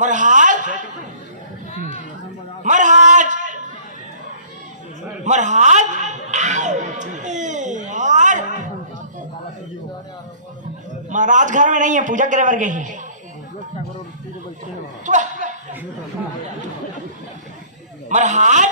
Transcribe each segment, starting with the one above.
महाराज महाराज महाराज यार महाराज घर में नहीं है, पूजा करे बर गए हैं। महाराज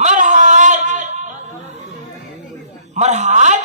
महाराज महाराज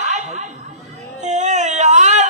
यार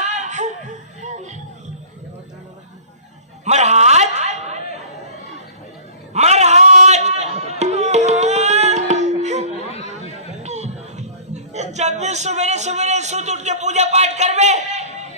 महाराज महाराज जब भी सवेरे सवेरे सुत उठ के पूजा पाठ करबे,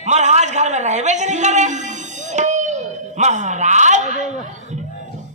महाराज घर में रहबे से नहीं करे। महाराज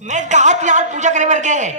मैं कहा यार पूजा करे बर के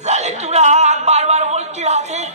साले चूड़ा बार बार बोल चिढ़ा थे।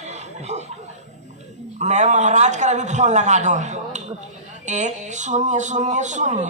मैं महाराज का अभी फोन लगा दूं। एक शून्य शून्य शून्य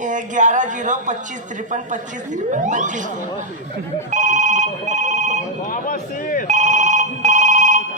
11-0-25-53-25-53-25।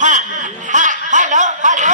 हाँ हाँ hello hello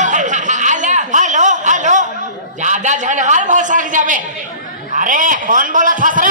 hello hello hello ज्यादा झनहार भाषा के जाबे। अरे कौन बोला था सर?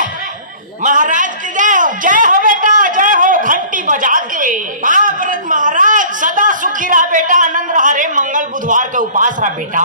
महाराज की जय हो बेटा, जय हो। घंटी बजा के व्रत महाराज सदा सुखी रहा बेटा, आनंद रहा रे, मंगल बुधवार के उपास रहा बेटा।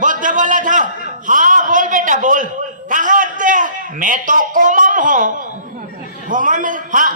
बुद्ध बोला था। हाँ बोल बेटा बोल। कहाँ थे? मैं तो कोमम हूँ। होमा में? हाँ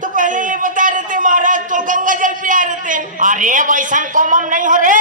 तो पहले ये बता रहे थे महाराज तो गंगा जल पिया रहे थे। अरे वैसा कोमम नहीं हो रे।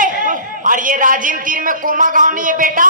और ये राजीव तीर में कोमा गाँव नहीं है बेटा,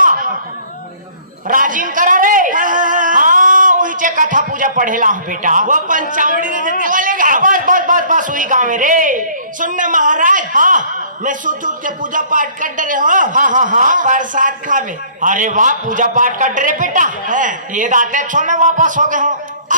राजीव करा रे। हाँ वही चे कथा पूजा पढ़ेला हूँ बेटा। वो पंचावड़ी देते वाले गाँव। बस बस बस बस वही गाँव में रे। सुनना महाराज। हाँ मैं सोच उठ के पूजा पाठ कर डरे। हाँ हाँ हाँ हाँ प्रसाद खावे। अरे वाह पूजा पाठ कर डरे बेटा है। ये दाते छो में वापस हो गए हो।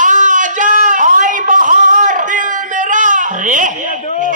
आजा आई बहार दिल मेरा। अरे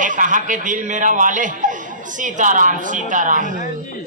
ये कहाँ के दिल मेरा वाले। सीताराम सीताराम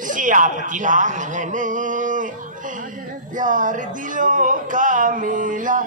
सियापति राम प्यार दिलों का मेला।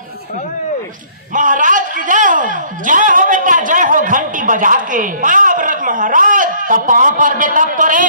महाराज की जय हो। जय हो बेटा जय हो। घंटी बजा के व्रत महाराज तब पाँव पर बेतब तो रे।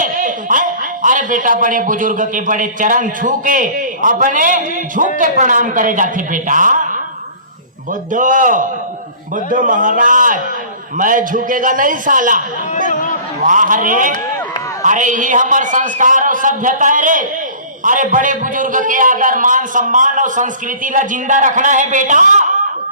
अरे बेटा बड़े बुजुर्ग के बड़े चरण छू के अपने झुक के प्रणाम करे जाते बेटा। बुद्धो बुद्धो महाराज मैं झुकेगा नहीं साला। वाह रे, अरे यही हमार संस्कार और सभ्यता है रे। अरे बड़े बुजुर्ग के आदर मान सम्मान और संस्कृति ला जिंदा रखना है बेटा।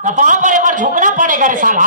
पाँव पर एक बार झुकना पड़ेगा रे साला।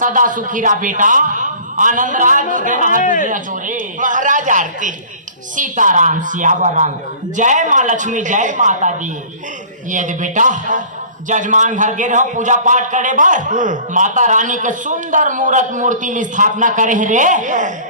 सदा सुखी रहा बेटा, आनंद रहा दुनिया चोरे। महाराज आरती। सीताराम सियावर राम। जय माँ लक्ष्मी जय माता दी। ये दे बेटा जजमान घर के रहो पूजा पाठ करे बर। माता रानी के सुंदर मूर्ति स्थापना करे रे।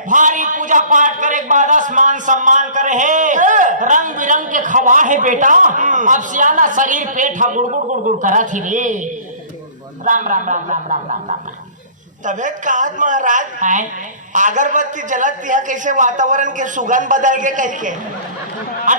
भारी पूजा पाठ करे के बाद मान सम्मान करे है। रंग बिरंग के खवा है बेटा। अब सियाना शरीर पेट गुड़गुड़ गुड़गुड़ करा थी रे। राम राम राम राम राम राम राम। तबियत कहा महाराज? अगरबत्ती जलत यहाँ कैसे वातावरण के सुगंध बदल के कैसे?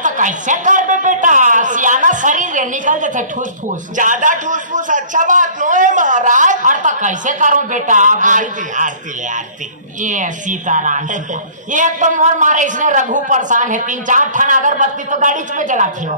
तो कैसे कर बे बेटा, सियाना शरीर निकल जाते ठूस फूस। ज्यादा ठूस फूस अच्छा बात नो है महाराज। और तो कैसे करूं बेटा? आरती आरती ले आरती। ये सीताराम एक तो मोर मारे इसने रघु परेशान है। 3-4 ठन अगरबत्ती तो गाड़ी में जलाती हो।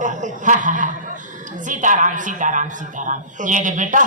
सीताराम सीताराम सीताराम। ये दे बेटा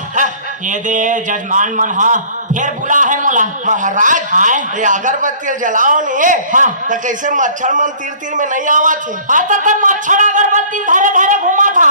ये दे जजमान मन। हाँ फिर बुला है मोला। महाराज हाँ ये अगरबत्ती जलाओ नहीं। हाँ तो कैसे मच्छर मन तीर तीर में नहीं आवा थे? हाँ तो मच्छर अगरबत्ती धरे धरे घुमा था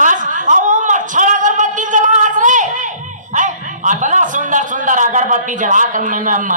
और वो मच्छर अगरबत्ती जला रे। इतना सुंदर सुंदर अगरबत्ती जला कर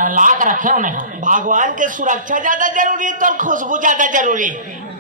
ला कर रखे उन्हें। भगवान के सुरक्षा ज्यादा जरूरी तो खुशबू ज्यादा जरूरी।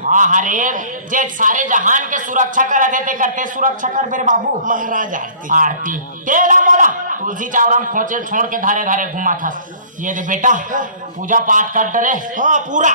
अरे जे सारे जहान के सुरक्षा करते करते सुरक्षा कर मेरे बाबू। महाराज आरती आरती तेला मोला तुलसी चावड़म खोचे छोड़ के धारे धारे घुमा था। ये दे बेटा पूजा पाठ कर डरे। हाँ पूरा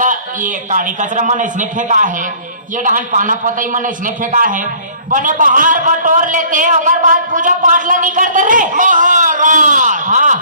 तो ये काली कचरा मन इसने फेंका है, ये डहान पाना पतई मन इसने फेंका है। बने बाहर बटोर लेते हैं और बाद पूजा पाठ ला नहीं करते रे महाराज। हाँ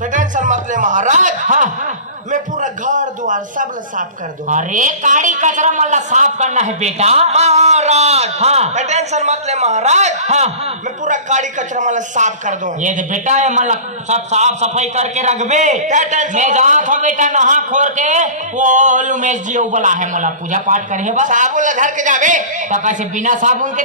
तो टेंशन मत ले महाराज। हाँ मैं पूरा घर द्वार सब साफ कर दूं। अरे काड़ी कचरा मल्ला साफ करना है बेटा महाराज। हाँ टेंशन टेंशन मत ले महाराज। हाँ मैं पूरा गाड़ी कचरा वाला साफ कर दूं। ये तो बेटा है मतलब सब साफ सफाई करके रखबे। क्या टेंशन? मैं जात हो बेटा नहा खोर के वो उमेश जी बोला है मतलब पूजा पाठ करे बस। साबुन ला घर के जाबे तो कैसे बिना साबुन के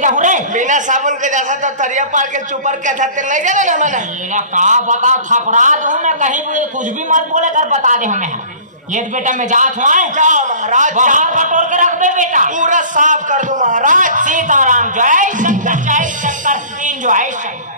जाहू रे? बिना साबुन के जैसा तो तरिया पार के चुपर के था तेल नहीं जाना ना मैंने। ये का बताओ थपराध हूँ मैं कहीं भी कुछ भी मत बोले कर बता दे हमें। ये तो बेटा मैं जात हूँ जाओ महाराज बाहर बटोर के रख दे बेटा। पूरा साफ कर दूं महाराज। सीताराम जय शंकर एंजॉय शंकर।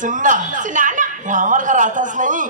सुनना सुनाना हमार घर आतास नहीं।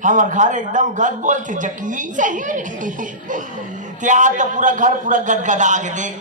हमार घर एकदम गद बोलते जकी सही त्यार तो पूरा घर पूरा गदगदा आगे देख।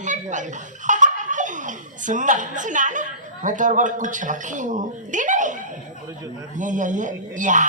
सुनना सुनाना मैं तेरे पर कुछ रखी हूँ। देना नहीं ये या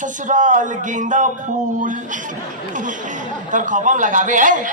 ससुराल गेंदा फूल तर खपम लगाबे है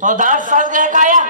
तो दांत सज गए काया।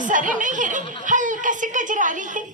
सरे नहीं है रे हल्का से कजरारी है।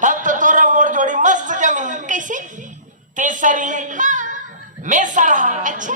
तब तो तोरा मोर जोड़ी मस्त जमी। कैसे? तेसरी मैं सरा अच्छा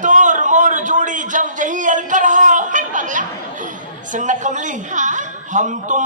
तोर मोर जोड़ी जम जही अलकरहा। हट पगला। सुनना कमली हाँ हम तुम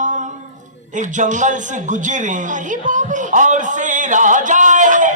एक जंगल से गुजरे अरे बाप रे और शेर आ जाए।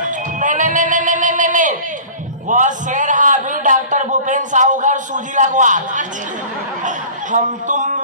नहीं वो शेर अभी डॉक्टर भूपेन साहू घर सूजी लगवा। हम तुम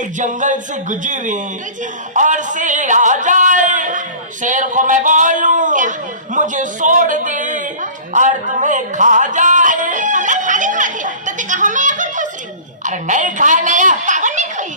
एक जंगल से गुजरे और शेर आ जाए। शेर को मैं बोलूं मुझे छोड़ दे और तुम्हें खा जाए। हमरा खाने खाते तो ते कहां में आकर फंस रही? अरे नहीं खाए नया कावन नहीं खाई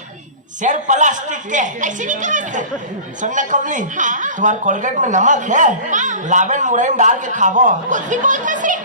शेर प्लास्टिक के ऐसे नहीं कहा। सुनना कमली हाँ। तुम्हारे कोलगेट में नमक है हाँ। लावेन मुरई में डाल के खावो। कुछ भी बोल फंस रही।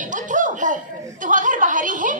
ये बुद्धू तू घर बाहरी है।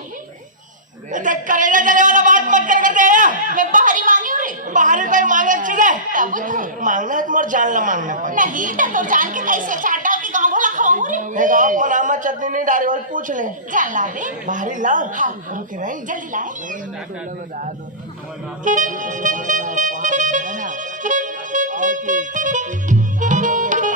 करेला जले वाला बात मत कर दे। मैं बाहरी मांगी हूँ रे। बाहर कोई मांगे चीज है तब बुद्धू मांगना है तुम्हारे जान ला मांगना पड़ेगा। नहीं तो जान के कैसे चाटा की गांव बोला खाऊं रे। एक आप मनामा चटनी नहीं डाली और पूछ ले जान ला रे बाहरी ला हाँ। रुके रही जल्दी लाए।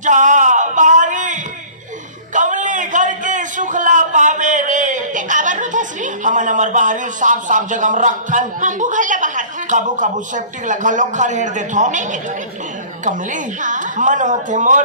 जा बाहरी कमली घर के सुखला पावे रे। ते काबर रो थस रे। हमन हमर बाहरी साफ साफ जगह में रखन हम वो घर ला बाहर था। काबू काबू सेफ्टी लगा लो खर हेर देथो। नहीं दे कमली हाँ। मन होते मोर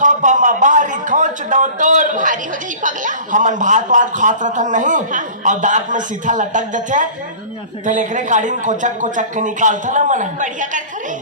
खपा मा बाहरी खोच दो तोर। भारी हो जाई पगला। हमन भात वात खात रहन नहीं और दांत में सीधा लटक देते तो लेकरे गाड़ी में कोचक कोचक के निकालता ना मन। बढ़िया कर खरे।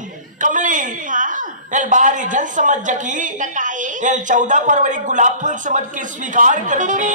कमली हाँ एल बाहरी जन समझ जकी तकाए एल 14 फरवरी गुलाब फूल समझ के स्वीकार करते।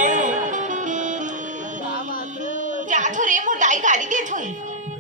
जा तो रे मोटाई गाड़ी दे थोई।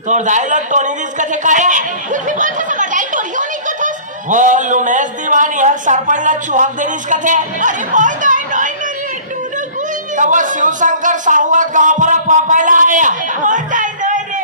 तोर दाइला टोनी रिस कथे काया कुछ भी बोल था समझाई टोरियो नहीं कथस। वो लुमेश दीवानी है सरपंच ला चुहक दे रिस कथे। अरे मोय दाई नहीं रे तू ना कोई तब वो शिव शंकर साहुआ गांव पर पापाला आया। मोय दाई नहीं रे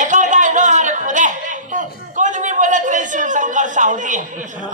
एको दाई नो अरे खुदे कुछ भी बोलत रही शिव शंकर साहू दी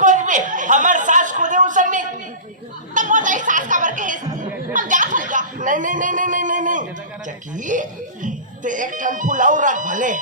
कुछ भी हमर सास खुदे उसने तब मोय दाई सास काबर के हम जा थल जा। नहीं जकी ते एक ठन फुलाऊ रख भले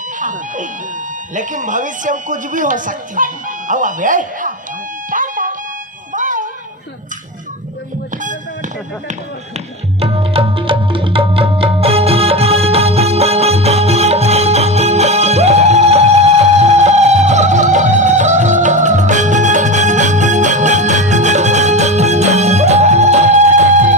लेकिन भविष्य में कुछ भी हो सकती है। आओ अबे टाटा बाय।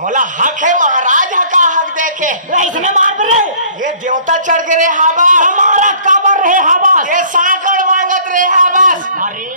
मोला हक है महाराज हका हक देखे इसने मार रे ये देवता चढ़ के रे हाबा हमारा काबर रहे हवा ये साकड़ मांगत रे हाबस अरे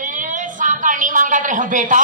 साकर नहीं मांगत रहे बेटा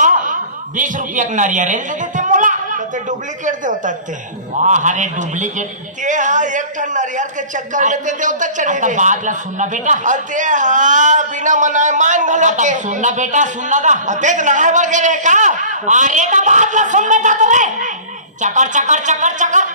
20 रुपया का नारियल दे देते मोला ते डुप्लीकेट देवता ते वाह अरे डुप्लीकेट ते हा एक ठन नारियल के चक्कर में ते देवता चढ़े आता रे बात ला सुनना बेटा अते हा बिना मनाए मान घलो के सुनना बेटा सुनना का अते नहाए बर गे रे का अरे तो बात ला सुनने का तो रे चकर चकर चकर चकर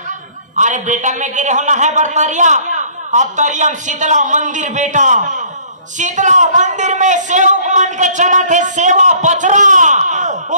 अरे बेटा में गिरे होना है बरतरिया अब तरियम शीतला मंदिर बेटा शीतला मंदिर में सेवक मन के चला थे सेवा पचरा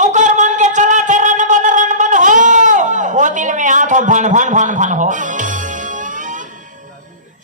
उकर मन के चला थे रन बन हो वो दिल में हाथ हो भन भन भन भन हो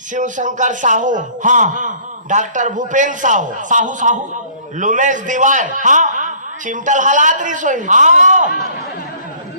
शिव शंकर साहू हाँ डॉक्टर भूपेन साहू साहू साहू लुमेश दीवान हाँ चिमटल हालात रही सोई हाँ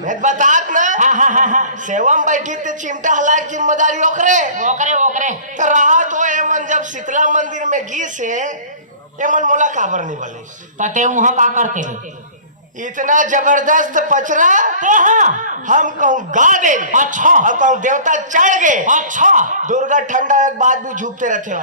मैं बतात ना हाँ हाँ हाँ हाँ सेवम बैठी ते चिमटा हला की जिम्मेदारी ओकरे ओकरे तो रहा तो एमन जब शीतला मंदिर में गी से एमन मोला काबर नहीं बोले तते वहाँ का करते रे इतना जबरदस्त पचरा ते हाँ हम कहूँ गा दे अच्छा और कहूँ देवता चढ़ गए अच्छा दुर्गा ठंडा एक बात भी झुकते रहते हो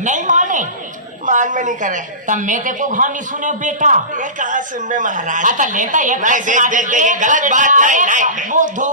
नहीं माने मान में नहीं करे तब मैं ते को कहानी सुने बेटा ये कहाँ सुनबे महाराज अच्छा लेता एक नहीं, देख, देख, देख, गलत बात नहीं, नहीं। बुद्धू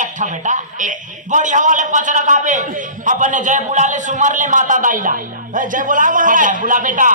एक था बेटा बढ़िया वाले पचरा गावे अपने जय बुला ले सुमर ले माता दाई ला जय बोला जय महाराज बुला बेटा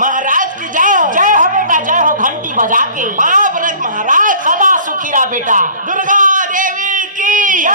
महाराज की जय हो जय हो बेटा जय हो घंटी बजा के महाव्रत महाराज सदा सुखी रहा बेटा दुर्गा देवी की जय।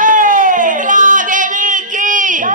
शीतला देवी की जय।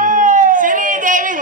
श्री देवी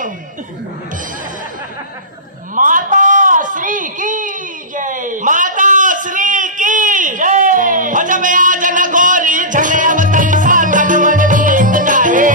माता श्री की जय माता श्री की जय जब आज नगोरी झले अवतरी सा तन मन बीत जाए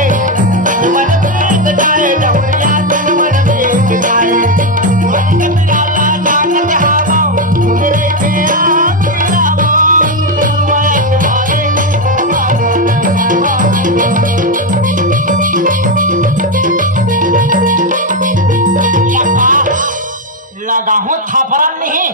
तन मन बीत जाए जहुरिया तन मन बीत जाए मन के प्याला जानत हावा मेरे प्यारा प्यावा मैं तुम्हारे लगा हूँ थपरन नहीं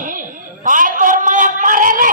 काय तोर मयक मारे ले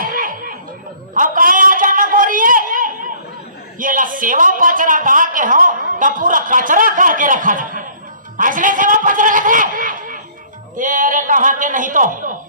अब काय आजा न गोरिए ये ला सेवा पचरा गा के हो तब पूरा कचरा करके रखा था इसलिए सेवा पचरा रखे तेरे कहाँ के नहीं तो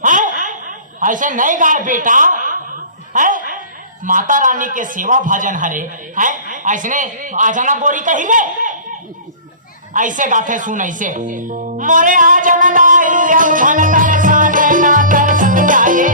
हैं ऐसे नहीं गाए बेटा हैं माता रानी के सेवा भजन हरे हैं ऐसने आजा न गोरी कही ले ऐसे गाथे सुन ऐसे मोरे आ जनदाई उठन तरसान ना तरसत जाए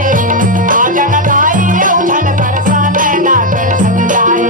आ जनदाई उठन तरसान ना तरसत जाए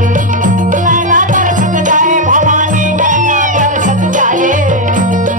नैना तरसत जाए भवानी नैना तरसत जाए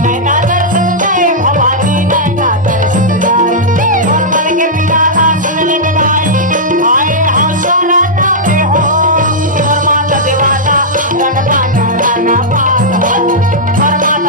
नैना तरसत जाए भवानी नैना तरसत जाए और मन के बिना ना सुन ले बिनाई आए हम सोना नाते हो और माता देवाला रणगाना गाना पात हो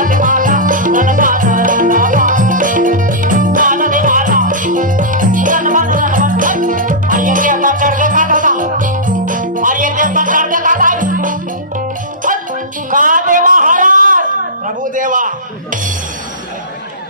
प्रभु देवा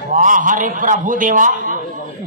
वाह हरे प्रभु देवा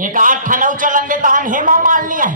एक 8 ठनौ चलन दे तहन हेमा मालिनी है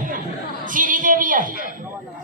श्री देवी है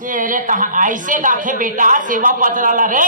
तेरे कहा ऐसे गाथे बेटा सेवा पतराला रे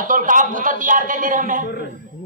अतोल का भूत तैयार के दे रहे हमें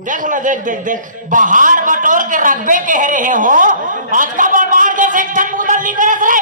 देख ना देख देख देख बाहर बटोर के रखबे कह रहे हो आज का बार जैसे एक टन उधर ली करत रे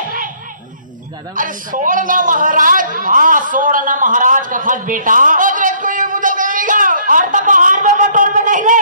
अरे सोड़ ना महाराज हाँ सोड़ ना महाराज का था बेटा अरे कोई उधर गएगा और तो बाहर में बटोर में नहीं रे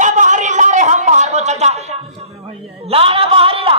जब बाहर ही ला रे हम बाहर को चल जा ला ना बाहर ही ला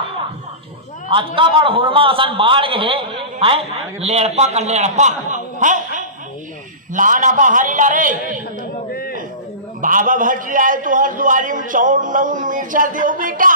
आज का बड़ हुरमा आसन बाढ़ गए हैं लेड़पा का लेड़पा है ला ना बाहर ही ला रे बाबा भटरी आए तो हर दुआरी में चौड़ नंग मिर्चा देव बेटा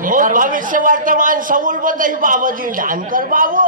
भूत भविष्य वर्तमान सबुल बताई बाबा जी जान कर बाबू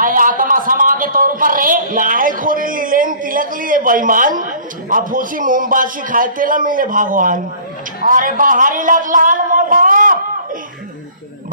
आए आत्मा समा के तौर पर रे नाहे खोरे लीलेन तिलक लिए बेईमान अफूसी मोमबासी खाए तेला मिले भगवान अरे बाहरी लग लाल मोटा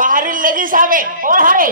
बाहरी लगी सावे और हरे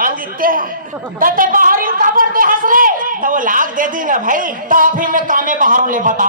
मांगते हैं तते बाहरी कबर दे हंस रे तो वो लाख दे दी ना भाई ताफी में कामे बाहरों ले बता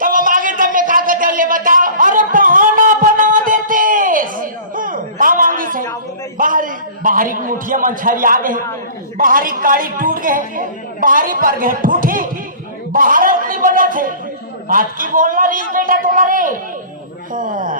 तब वो मांगे तब मैं का कहते ले बताओ अरे बहाना बना देते का मांगी से बाहरी बाहरी की मुठिया मंछरी आ गए, बाहरी काड़ी टूट गए, बाहरी पर गए ठूठी, भारत नहीं बना थे। आज की बोलना रीस बेटा तोला रे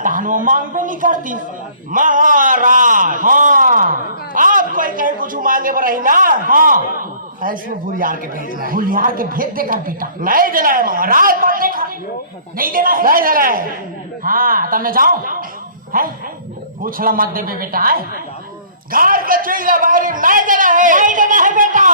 तानो मांग पे नहीं करती महाराज। हाँ आप कोई कहीं कुछ मांगे पर रही ना, हाँ इसमें भूरियार के भेजना है। भूलियार के भेद देकर बेटा नहीं देना है महाराज, मत देखा नहीं देना है, नहीं देना है। हाँ तब मैं जाऊं है पूछला मत दे बेटा है घर के चीज बाहरी नहीं देना है, नहीं देना है बेटा।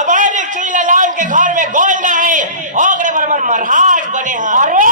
अब एक चीज लान के घर में गोलना है, ओकरे बरमन महाराज बने हैं। अरे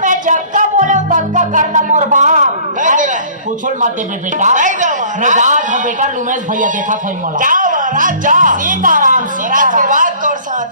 मैं जब का बोले तब का करना मोर बाप नहीं देना है, पूछल मत दे बेटा। नहीं दो महाराज। राज हो बेटा लुमेश भैया देखा था मोला। जाओ महाराज जाओ, सीताराम मेरा सीताराम। आशीर्वाद तोर साथ।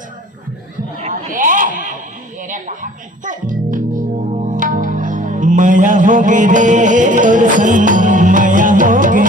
ये रे कहा माया हो गे रे तोर संग माया हो गे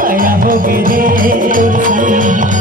माया हो गे रे तोर संग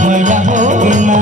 माया हो गे ना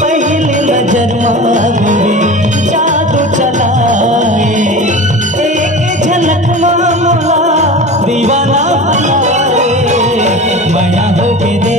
पहले नजर मारे जादू चलाए एक झलक मामला दीवाना बनाए माया हो गे रे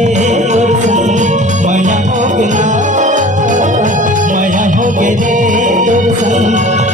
तोर संग माया हो गे ना माया हो गे रे तोर संग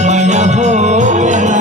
माया हो ना।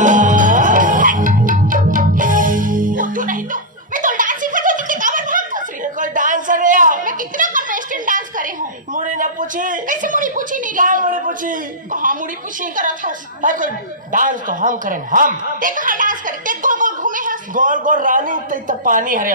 तू नहीं तो मैं तो डांस सीखा था तुझे काबर भाग फंस रही। ये कोई डांसर है यार, मैं कितना का वेस्टर्न डांस करे हूँ। मुड़ी ना पूछी, कैसे मुड़ी पूछी नहीं क्या रही। मुड़ी पूछी कहाँ मुड़ी पूछी करा था। है कोई डांस तो हम करें हम। देख कहाँ डांस करे, देख गोल गोल घूमे हंस। गोल गोल रानी तई तो पानी हरे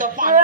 तो पानी।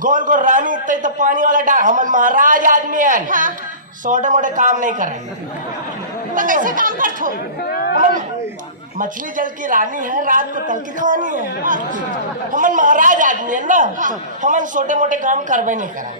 गोल गोल रानी तई तो पानी वाला डांस। हमन महाराज आदमी हैं, हाँ छोटे मोटे काम नहीं कर रहे। तो कैसे काम करते हो। हमन मछली जल की रानी है, रात को तल की खानी है। हमन महाराज आदमी है ना, हमन छोटे मोटे काम करबे नहीं करा।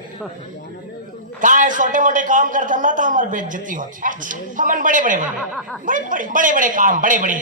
का है छोटे मोटे काम करते ना तो हमार बेइज्जती होती। हमन बड़े बड़े बड़े बड़े काम बड़े बड़े,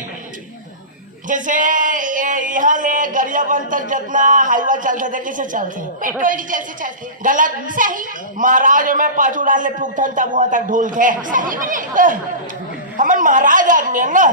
जैसे यहाँ ले गरियाबंद तक जितना हाईवा चलते थे कैसे चलते, पेट्रोल डीजल से चलते। गलत। सही महाराज में पाँचू डाल ले फूकथन तब वहां तक ढूलते। सही में। हमन महाराज आदमी है ना,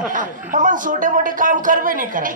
हमन छोटे मोटे काम करबे नहीं करे।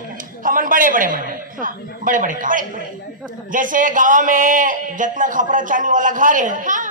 हमन बड़े बड़े काम, जैसे गांव में जितना खपरा चानी वाला घर है, हाँ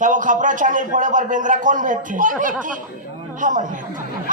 तब वो खपरा चानी फोड़े पर बेंद्रा कौन भेजते? कौन भेजते। हमन।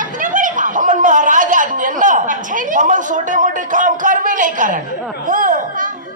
इतने बड़े काम। हमन महाराज आदमी है ना, अच्छा है। हमन छोटे मोटे काम करबे नहीं करन। हाँ,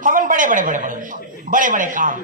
हमन बड़े काम।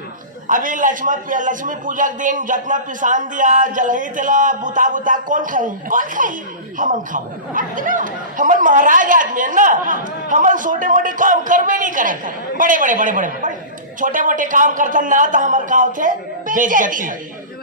अभी लक्ष्मी पूजा के दिन जितना पिसान दिया जलही तेला बुता बुता कौन खाई? हमन खाओ। हमन महाराज आदमी है ना, हमन छोटे मोटे काम करबे नहीं करे। बड़े छोटे मोटे काम करते ना तो हमार का होते बेइज्जती।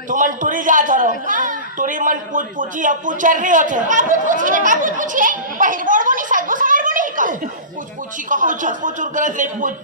तुमन टूरी जात हो, टूरी मन पूछी अब पूछर नहीं होते।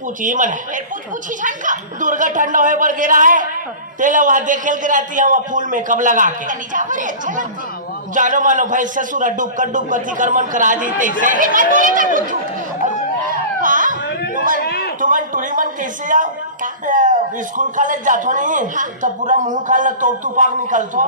पूछी मन दुर्गा ठंडा होए पर गिरा है तेला वहाँ देखेल गिराती है, वहाँ फूल में कब लगा के जानो मानो भाई ससुर डूब कर थी कर मन करा दी तैसे। तुमन टूरी मन कैसे आओ स्कूल कॉलेज जातो नहीं तो पूरा मुंह काला तो पाक निकलतो।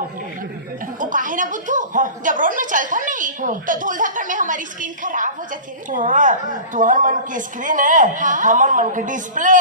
वो काहे ना बुद्धू, जब रोड में चलता नहीं तो धूल धक्कड़ में हमारी स्किन खराब हो जाती है। तुम्हार मन की स्क्रीन है, हमर मन के डिस्प्ले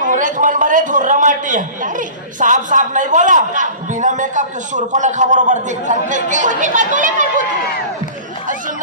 तोरे मन बरे धुर्रा माटी है। साफ नहीं बोला, बिना मेकअप के सुरपन खबर पर देखता सुन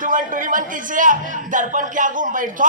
तुमन टूरी मन कैसे दर्पण के आगू में बैठो,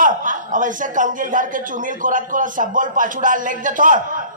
अब ऐसे कंगील धर के चुनील कोरत सब बोल पाछू डाल लेक देतो।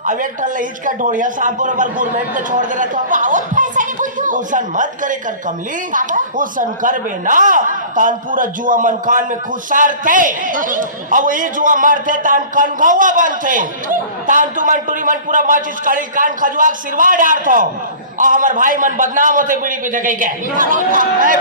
अब एक टन लहीज का ढोड़िया साफ बरोबर गुरमेट पे छोड़ दे रहे तो उसन मत करे कर कमली, उसन करबे ना तान पूरा जुआ मन कान में खुशार थे। अब वही जुआ मारते तान कान घावा बनते, तान तुमन टूरी मन पूरा माचिस काली कान खजुआ सिरवा डारतो। और हमार भाई मन बदनाम होते बीड़ी पीछे कहीं के नहीं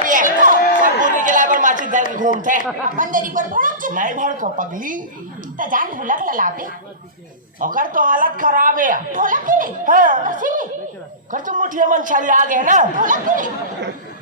पिए सब बुनी के लाबर माचिस धर के घूमते अंदरी पर भड़क नहीं भड़को पगली त जान ढोलक ललाबे ओकर तो हालत खराब है। ढोलक के हाँ कैसे कर तो मुठिया मन छाली आ गए ना, ढोलक के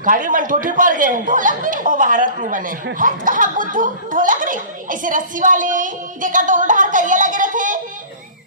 गाड़ी मन ठोठी पड़ गए ढोलक के ओ भारत नहीं बने। हट कहाँ बुद्धू ढोलक रे ऐसे रस्सी वाले जेकर दोनों ढार करिया लगे रहते।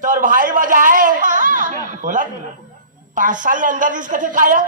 तोर भाई बजाए हाँ बोला 5 साल के अंदर इसके थे काया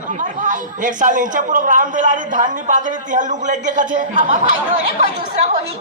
हमार भाई भाई एक साल नीचे प्रोग्राम दिला रही धान नहीं पाक रही तिहन लोग लेके कथे हमार भाई नो रे कोई दूसरा होही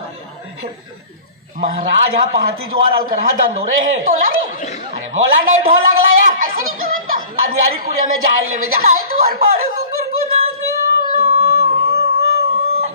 महाराज यहाँ पहाती जुआर अलकरहा दंदोरे है तोला रे अरे मोला नहीं ढो लगला या ऐसे नहीं कहत अंधियारी कुड़िया में जाल लेवे जा नहीं तू और बाड़ू कुकुर को ना दे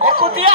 ए कुतिया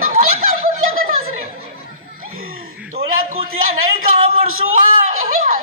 तो बोला कर कुतिया का थस रे तोला कुतिया नहीं कहा मरसुआ यही है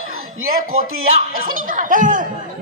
ये कोतिया ऐसे नहीं कहत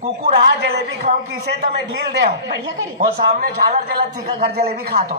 कुकुर हा जलेबी खाऊं किसे तो मैं ढील दे बढ़िया करे और सामने झालर जला थी का घर जलेबी खाता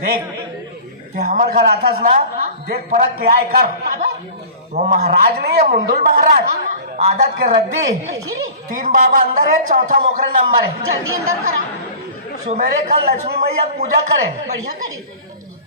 देख ते हमार घर आथास ना देख परख क्या है कर बाबा वो महाराज नहीं है मुंडुल महाराज आदत के रद्दी ऐसे रे 3 बाबा अंदर है चौथा मोखरे नंबर है जल्दी अंदर करा सुबेरे कल लक्ष्मी मैया पूजा करे बढ़िया करे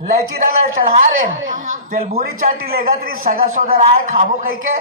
लैची दाना चढ़ा रे तेल भूरी चाटी लेगा तेरी सगा सोदर आए खाबो कह के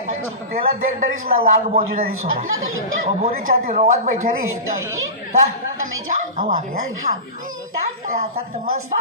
तेला देख डरिस नंगाग बोझू डरी सोना अपना तो लिखते वो भूरी चाटी रोवत बैठे रही दही का तमे जा अब आ गया हाँ टाटा यहाँ तक तो मस्त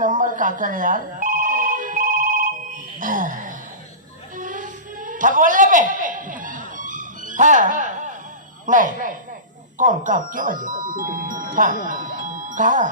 नंबर का करे यार था बोले बे हाँ नहीं कौन कब क्यों बजे हाँ कहा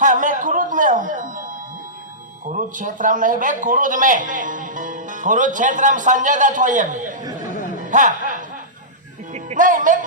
हाँ मैं कुरुद में हूँ कुरुक्षेत्र में नहीं बे कुरुद में कुरुक्षेत्र में संजय दत्त हो हाँ नहीं मैं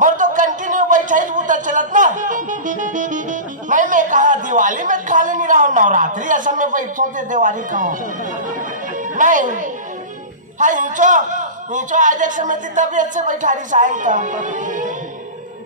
तो कंटिन्यू बैठा ही तो चलत ना नहीं मैं कहा दिवाली में खाली नहीं रहा नवरात्रि असम में बैठो थे दिवाली कहो नहीं हाँ इंचो आज एक समय तबियत से बैठा रही सायंकाल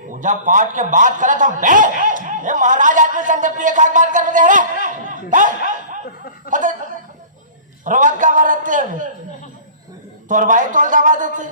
पूजा पाठ के बात करत हम बे ये महाराज आदमी संग पिए खा बात कर दे रहे रोवत का बरते तोर भाई तोल दबा देते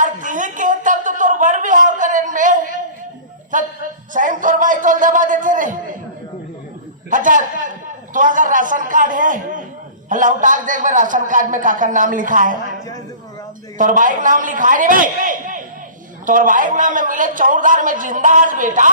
और तिही के तब तो तोर भर भी हाव करे बे सही तोर भाई तोल दबा देते रे अच्छा तो अगर राशन कार्ड है लौटाक देख में राशन कार्ड में काका नाम लिखा है तोर भाई का नाम लिखा है नहीं भाई तोर भाई नाम में मिले चौरदार में जिंदा आज बेटा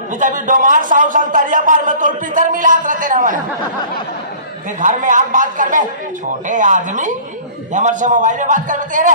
नहीं तभी डोमार साहु संतरिया पार में तोल पीतर मिलात रहते रहे घर में आप बात कर बे छोटे आदमी हमारे से मोबाइल में बात कर तेरे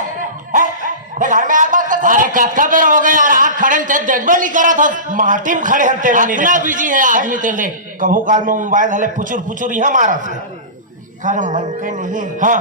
हैं घर में आप बात करते अरे कत्का बेर हो गए यार आँख खड़े थे देखबे नहीं करा था माटी में खड़े हम तेरा नहीं इतना बिजी है आदमी तेरे कभू काल में मोबाइल हले पुचुर पुचुर यहाँ मारा था घर मन के नहीं हाँ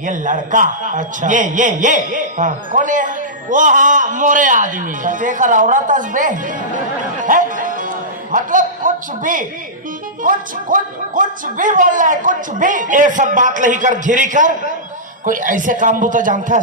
ये लड़का अच्छा ये हाँ कौन है वो हाँ मोरे आदमी देखकर औरत बे है मतलब कुछ भी बोल रहा है कुछ भी ये सब बात नहीं कर घिरी कर कोई ऐसे काम वो तो जानता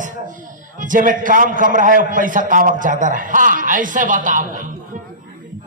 जे में काम कम रहा है और पैसा कावक ज्यादा रहा है हाँ ऐसे बताओ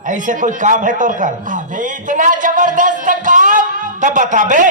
ऐसे कोई काम है तोर कर अबे इतना जबरदस्त काम तब बता बे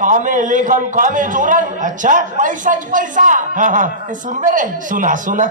कामे लेखन कामे जोरन अच्छा पैसा हाँ सुन बे रे सुना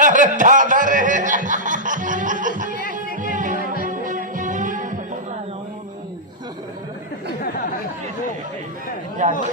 अरे दादा रे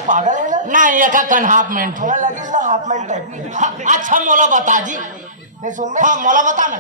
पागल है ना नहीं एक हाफ मिनट थोड़ा लगे ना हाफ मिनट टाइप अच्छा मोला बता जी नहीं सुन हाँ मोला बता ना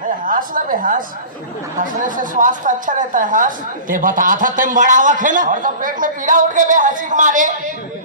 हंस ना बे हंसने से स्वास्थ्य अच्छा रहता है हंस ते बता था तुम बड़ा आवक है ना और तो पेट में पीड़ा उठ गए बे हंसी के मारे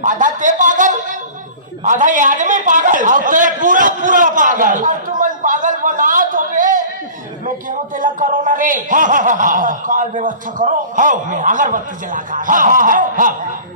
आधा ते पागल आधा ये आदमी पागल और ते पूरा पागल और तुम पागल बना तो बे मैं क्यों तेला करो ना रे काल व्यवस्था करो मैं अगरबत्ती जला कर